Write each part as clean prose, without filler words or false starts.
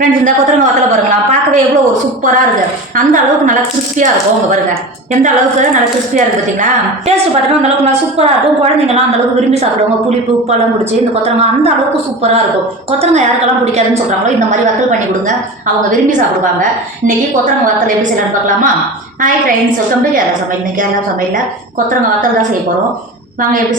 Friends இந்த கொத்தரங்காய் வத்தலை பாருங்களா, பார்க்கவே எவ்வளோ ஒரு சூப்பராக இருக்குது. அந்த அளவுக்கு நல்லா கிறிஸ்பியாக இருக்கும். உங்க பாருங்க எந்த அளவுக்கு நல்லா கிறிஸ்பியாக இருக்குது பார்த்தீங்களா. டேஸ்ட் பார்த்தீங்கன்னா அந்த அளவுக்கு நல்லா சூப்பராக இருக்கும். குழந்தைங்கலாம் அந்த அளவுக்கு விரும்பி சாப்பிடுவாங்க. புளிப்பு உப்பெல்லாம் பிடிச்சி இந்த கொத்தரங்காய் அந்த அளவுக்கு சூப்பராக இருக்கும். கொத்தரங்காய் யாருக்கெல்லாம் பிடிக்காதுன்னு சொல்கிறாங்களோ இந்த மாதிரி வத்தல் பண்ணி கொடுங்க, அவங்க விரும்பி சாப்பிடுவாங்க. இன்னைக்கு கொத்தரங்காய் வத்தல் எப்படி செய்யலாம்னு பார்க்கலாமா? Hi friends, welcome to Kerala சமையல். இன்னைக்கு கேரளா சமையலில் கொத்தரங்காய் வத்தல் தான் செய்ய போகிறோம். வாங்க எப்படி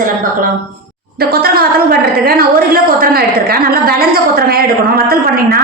செய்யலாம்னு பார்க்கலாம். இந்த கொத்தரங்காய் வத்தல் பண்ணுறதுக்கு நான் 1 கிலோ கொத்தரங்காய் எடுத்திருக்கேன். நல்லா விளைஞ்ச கொத்தரங்காயாக எடுக்கணும். வத்தல் பண்ணிங்கன்னா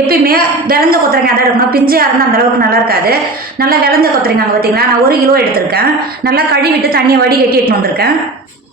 எப்பயுமே விளைஞ்ச கொத்தரங்காய் தான் எடுக்கணும். பிஞ்சியாக இருந்தால் அந்தளவுக்கு நல்லா இருக்காது. நல்லா விளைஞ்ச கொத்தரங்காய் பார்த்தீங்கன்னா நான் 1 கிலோ எடுத்திருக்கேன். நல்லா கழுவிட்டு தண்ணியை வடிகட்டி எடுத்துன்னு வந்திருக்கேன்.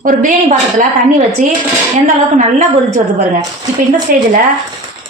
ஒரு பிரியாணி பாத்திரத்தில் தண்ணி வச்சு எந்த அளவுக்கு நல்லா கொதிச்சு வருது பாருங்க. இப்போ இந்த ஸ்டேஜில்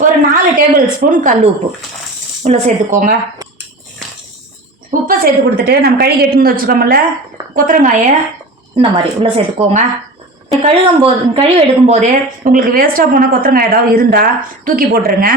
ஒரு 4 டேபிள் ஸ்பூன் கல் உப்பு உள்ளே சேர்த்துக்கோங்க. உப்பை சேர்த்து கொடுத்துட்டு நம்ம கழுவி எடுத்துன்னு வச்சுக்கோமில்ல கொத்தரங்காயை இந்த மாதிரி உள்ளே சேர்த்துக்கோங்க. கழுவி எடுக்கும்போதே உங்களுக்கு வேஸ்ட்டாக போன கொத்தரங்காய் ஏதாவது இருந்தால் தூக்கி போட்டுருங்க.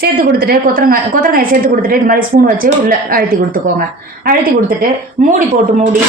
சேர்த்து கொடுத்துட்டு கொத்தரங்காயை சேர்த்து கொடுத்துட்டு இது மாதிரி ஸ்பூன் வச்சு உள்ளே அழுத்தி கொடுத்துக்கோங்க. அழுத்தி கொடுத்துட்டு மூடி போட்டு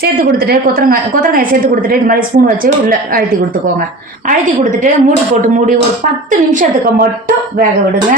சேர்த்து கொடுத்துட்டு கொத்தரங்காயை சேர்த்து கொடுத்துட்டு இது மாதிரி ஸ்பூன் வச்சு உள்ளே அழுத்தி கொடுத்துக்கோங்க. அழுத்தி கொடுத்துட்டு மூடி போட்டு ஒரு 10 நிமிஷத்துக்கு மட்டும் வேக விடுங்க.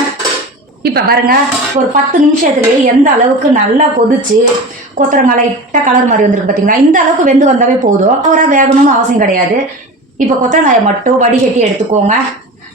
இப்போ பாருங்கள், ஒரு 10 நிமிஷத்துக்கு எந்த அளவுக்கு நல்லா கொதிச்சு கொத்தரங்காய் லைட்டாக கலர் மாதிரி வந்துருக்கு பார்த்தீங்களா. இந்த அளவுக்கு வெந்து வந்தாவே போதும். அவராக வேகணும்னு அவசியம் கிடையாது. இப்போ கொத்தரங்காயை மட்டும் வடிகட்டி எடுத்துக்கோங்க.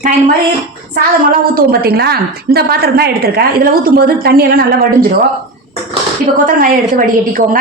நான் இந்த மாதிரி சாதமெல்லாம் ஊற்றுவோம் பார்த்தீங்களா, இந்த பாத்திரம் தான் எடுத்திருக்கேன். இதில் ஊற்றும் போது தண்ணியெல்லாம் நல்லா வடிஞ்சிடும். இப்போ கொத்தரங்காயை எடுத்து வடிகட்டிக்கோங்க.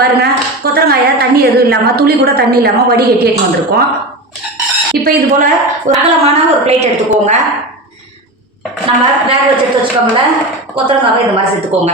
பாருங்க, கொத்தரங்காயை தண்ணி எதுவும் இல்லாமல் துளி கூட தண்ணி இல்லாமல் வடிகட்டி எடுத்து வந்திருக்கோம். இப்போ இது போல் ஒரு அகலமான ஒரு பிளேட் எடுத்துக்கோங்க. நம்ம வேக வச்சு எடுத்து வச்சுக்கோங்கள கொத்தரங்காவை இந்த மாதிரி சேர்த்துக்கோங்க.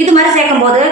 இது மாதிரி சேர்க்கும் போது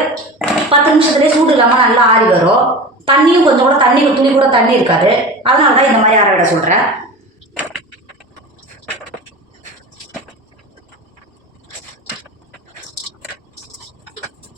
10 நிமிஷத்துலேயே சூடு இல்லாமல் நல்லா ஆறி வரும். தண்ணியும் கொஞ்சம் கூட துளி கூட தண்ணி இருக்காது. அதனால தான் இந்த மாதிரி ஆற விட சொல்கிறேன்.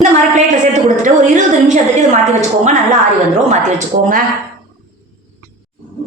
இந்த மாதிரி பிளேட்டில் சேர்த்து கொடுத்துட்டு ஒரு 20 நிமிஷத்துக்கு இது மாற்றி வச்சுக்கோங்க. நல்லா ஆறி வந்துடும். மாற்றி வச்சுக்கோங்க.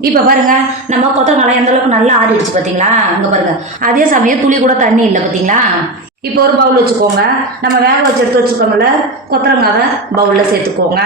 இப்போ பாருங்கள், நம்ம கொத்தரங்காய் எந்த அளவுக்கு நல்லா ஆறிடுச்சு பார்த்தீங்களா. இங்கே பாருங்கள், அதே சமயம் துளி கூட தண்ணி இல்லை பார்த்தீங்களா. இப்போ ஒரு பவுல் வச்சுக்கோங்க. நம்ம வேக வச்சு எடுத்து வச்சுக்கோங்கள கொத்தரங்காவை பவுலில் சேர்த்துக்கோங்க.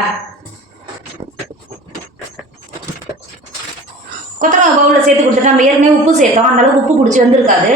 கொத்தரங்காய் பவுலில் சேர்த்து கொடுத்துட்டு நம்ம ஏற்கனவே உப்பு சேர்த்தோம். அந்தளவுக்கு உப்பு பிடிச்சி வந்திருக்காது.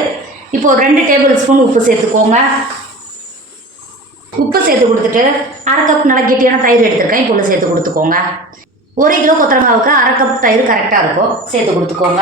இப்போ ஒரு 2 டேபிள் ஸ்பூன் உப்பு சேர்த்துக்கோங்க. உப்பு சேர்த்து கொடுத்துட்டு 1/2 கப் நல்லா கெட்டியான தயிர் எடுத்துருக்கேன். இப்போ உள்ள சேர்த்து கொடுத்துக்கோங்க. 1 கிலோ கொத்தரங்காவுக்கு 1/2 கப் தயிர் கரெக்டாக இருக்கும். சேர்த்து கொடுத்துக்கோங்க.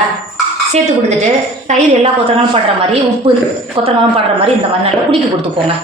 சேர்த்து கொடுத்துட்டு தயிர் எல்லா கொத்தரங்காயும் படுற மாதிரி உப்பு கொத்தரங்காயும் படுற மாதிரி இந்த மாதிரி நல்லா குலுக்கி கொடுத்துக்கோங்க.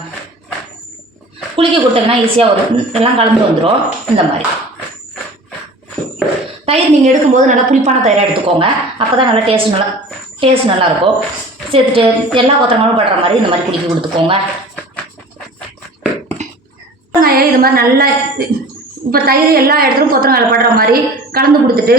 குலுக்கி கொடுத்தீங்கன்னா ஈஸியாக வரும். எல்லாம் கலந்து வந்துடும். இந்த மாதிரி தயிர் நீங்கள் எடுக்கும்போது நல்லா புளிப்பான தயிராக எடுத்துக்கோங்க. அப்போ தான் நல்லா டேஸ்ட் நல்லாயிருக்கும். சேர்த்துட்டு எல்லா கொத்தரங்காயும் படுற மாதிரி இந்த மாதிரி குலுக்கி கொடுத்துக்கோங்க. கொத்தரங்காயை இது மாதிரி நல்லா இப்போ தயிர் எல்லா இடத்துலையும் கொத்தரங்காயில் படுற மாதிரி கலந்து கொடுத்துட்டு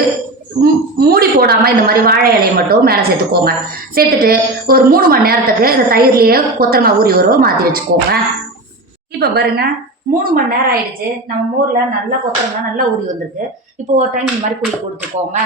மூடி போடாமல் இந்த மாதிரி வாழை இலையை மட்டும் மேலே சேர்த்துக்கோங்க. சேர்த்துட்டு ஒரு 3 மணி நேரத்துக்கு இந்த தயிர்லேயே கொத்தரங்காய் ஊறி வரும். மாற்றி வச்சுக்கோங்க. இப்போ பாருங்கள், 3 மணி நேரம் ஆயிடுச்சு. நம்ம மோரில் நல்லா கொத்தரங்காய் நல்லா ஊறி வந்திருக்கு. இப்போ ஒரு டைம் இந்த மாதிரி குழி கொடுத்துக்கோங்க.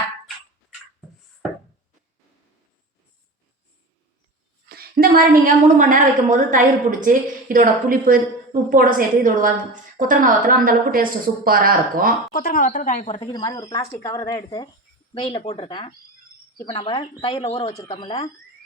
இந்த மாதிரி நீங்கள் 3 மணி நேரம் வைக்கும்போது தயிர் பிடிச்சி இதோட புளிப்பு உப்போடு சேர்த்து இதோட கொத்தரங்காய் வத்தல் அந்தளவுக்கு டேஸ்ட்டு சூப்பராக இருக்கும். கொத்தரங்காய் வத்தல் காய போகிறதுக்கு இது மாதிரி ஒரு பிளாஸ்டிக் கவரை தான் எடுத்து வெயிலில் போட்டிருக்கேன். இப்போ நம்ம தயிரில் ஊற வச்சுருக்கோம்ல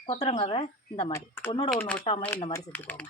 கொத்தரங்காவை இந்த மாதிரி ஒன்றோட ஒன்று ஒட்டாமல் இந்த மாதிரி சேர்த்துக்கோங்க.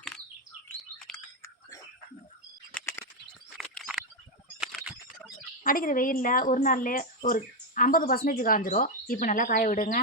அடிக்கிற வெயிலில் ஒரு நாள்லேயே ஒரு 50% காஞ்சிரும். இப்போ நல்லா காய விடுங்க.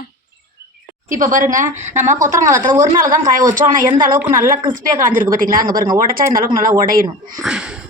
இப்போ பாருங்கள், நம்ம கொத்தரங்காய் வத்தல் ஒரு நாள் தான் காய வச்சோம். ஆனால் எந்த அளவுக்கு நல்லா கிறிஸ்பியாக காஞ்சிருக்கு பார்த்தீங்களா. அங்கே பாருங்கள், உடச்சா இந்த அளவுக்கு நல்லா உடையணும்.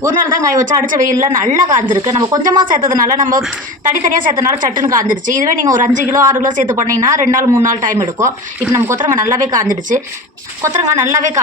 ஒரு நாள் தான் காய வச்சா அடித்த வெயிலில் நல்லா காஞ்சிருக்கு. நம்ம கொஞ்சமாக சேர்த்ததுனால நம்ம தனித்தனியாக சேர்த்தனால சட்டுன்னு காஞ்சிருச்சு. இதுவே நீங்கள் ஒரு 5 கிலோ 6 கிலோ சேர்த்து பண்ணிங்கன்னா 2 நாள் 3 நாள் டைம் எடுக்கும். இப்போ நம்ம கொத்தரங்காய் நல்லாவே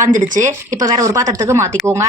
காஞ்சிடுச்சு. இப்போ வேறு ஒரு பாத்திரத்துக்கு மாற்றிக்கோங்க.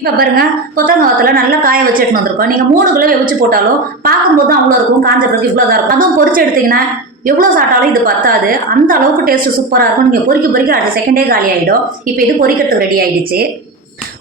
இப்போ பாருங்கள், கொத்தரங்காய் வத்தலை நல்லா காய வச்சு எடுத்துன்னு வந்திருக்கோம். நீங்கள் 3 கிலோ வச்சு போட்டாலும் பார்க்கும்போது அவ்வளோ இருக்கும். காஞ்ச பிறகு இவ்வளோ தான் இருக்கும். அதுவும் பொரிச்சு எடுத்திங்கன்னா எவ்வளோ சாப்பிட்டாலும் இது பத்தாது. அந்த அளவுக்கு டேஸ்ட்டு சூப்பராக இருக்கும். நீங்கள் பொறிக்க அடுத்த செகண்டே காலி ஆகிடும். இப்போ இது பொரிக்கிறதுக்கு ரெடி ஆகிடுச்சு.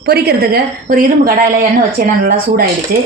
பொரிக்கிறதுக்கு ஒரு இரும்பு கடாயில் எண்ணெய் வச்சு எண்ணெய் நல்லா சூடாகிடுச்சு.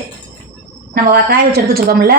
நம்ம காய வச்சு எடுத்து வச்சுருக்கோம்ல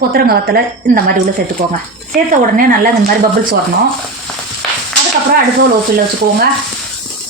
கொத்தரங்காய் வத்தலை இந்த மாதிரி உள்ளே சேர்த்துக்கோங்க. சேர்த்த உடனே நல்லா இந்த மாதிரி பபிள்ஸ் வரணும். அதுக்கப்புறம் அடுத்த லோ ஃபில்ல வச்சுக்கோங்க.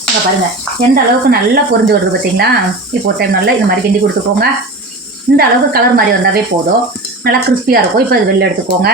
இங்கே பாருங்கள், எந்த அளவுக்கு நல்லா பொரிஞ்சு வருது பார்த்தீங்களா. இப்போ ஒரு டைம் நல்லா இந்த மாதிரி கிண்டி கொடுத்துக்கோங்க. இந்த அளவுக்கு கலர் மாதிரி வந்தாவே போதும். நல்லா கிறிஸ்பியாக இருக்கும். இப்போ இது வெளில எடுத்துக்கோங்க.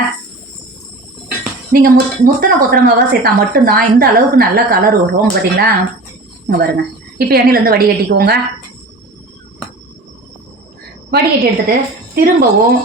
நீங்கள் முத்தனை கொத்தரங்காவாக சேர்த்தா மட்டும்தான் இந்த அளவுக்கு நல்ல கலர் வரும். பார்த்தீங்களா, இங்கே பாருங்க. இப்போ எண்ணெயிலேருந்து வடிகட்டிக்கோங்க. வடிகட்டி எடுத்துகிட்டு திரும்பவும்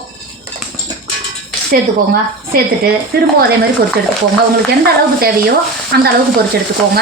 சேர்த்துக்கோங்க. சேர்த்துட்டு திரும்பவும் அதே மாதிரி பொரிச்சு எடுத்துக்கோங்க. உங்களுக்கு எந்த அளவுக்கு தேவையோ அந்த அளவுக்கு பொரிச்சு எடுத்துக்கோங்க.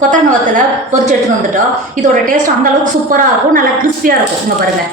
கொத்தரங்காய் வத்தலை பொரிச்சு எடுத்துன்னு வந்துட்டோம். இதோட டேஸ்ட் அந்த அளவுக்கு சூப்பராக இருக்கும். நல்லா கிறிஸ்பியாக இருக்கும். இங்கே பாருங்கள்,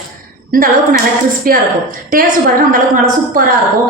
இந்த அளவுக்கு நல்லா கிறிஸ்பியாக இருக்கும். டேஸ்ட்டு பாருங்கள், அந்த அளவுக்கு நல்லா சூப்பராக இருக்கும்.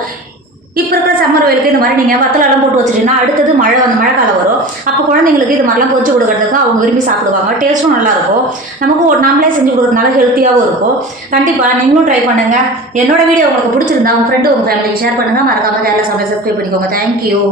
இப்போ இருக்கிற சம்மர் வெயிலுக்கு இந்த மாதிரி நீங்கள் வத்தலெல்லாம் போட்டு வச்சுட்டீங்கன்னா அடுத்தது மழைக்காலம் வரும். அப்போ குழந்தைங்களுக்கு இது மாதிரிலாம் பொரிச்சு கொடுக்கறதுக்கு அவங்க விரும்பி சாப்பிடுவாங்க. டேஸ்ட்டும் நல்லாயிருக்கும். நமக்கு நம்மளே செஞ்சு கொடுக்குறதுனால ஹெல்த்தியாகவும் இருக்கும். கண்டிப்பாக நீங்களும் ட்ரை பண்ணுங்கள். என்னோட வீடியோ உங்களுக்கு பிடிச்சிருந்தா உங்கள் ஃப்ரெண்டு உங்கள் ஃபேமிலிக்கு ஷேர் பண்ணுங்கள். மறக்காமல் கேரளா சமையல் சப்ஸ்கிரைப் பண்ணிக்கோங்க. தேங்க்யூ.